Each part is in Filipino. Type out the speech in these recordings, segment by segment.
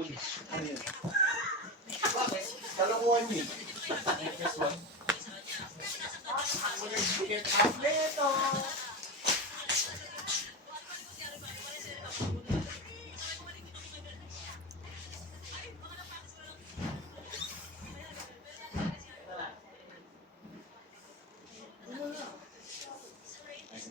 Bakit? Kalokohan niyo. This one.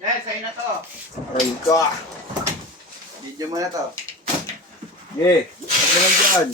Yes, sa'yo na to. Aray ka! Video mo na to. Yeah, ano naman dyan?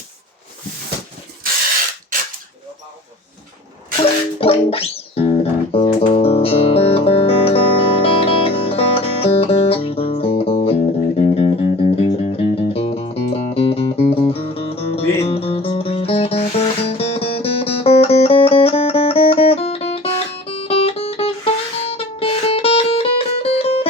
Bin!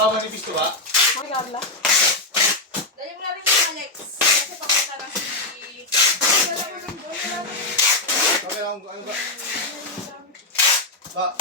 Baka manipis to ba? Magkabla. Dali mo na rin yung Alex. Kasi papunta na si... Okay lang, ano ba? Ba?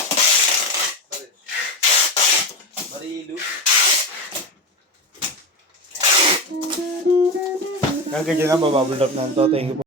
Marilu. Kagaya na, mababulap na ito. Thank you po.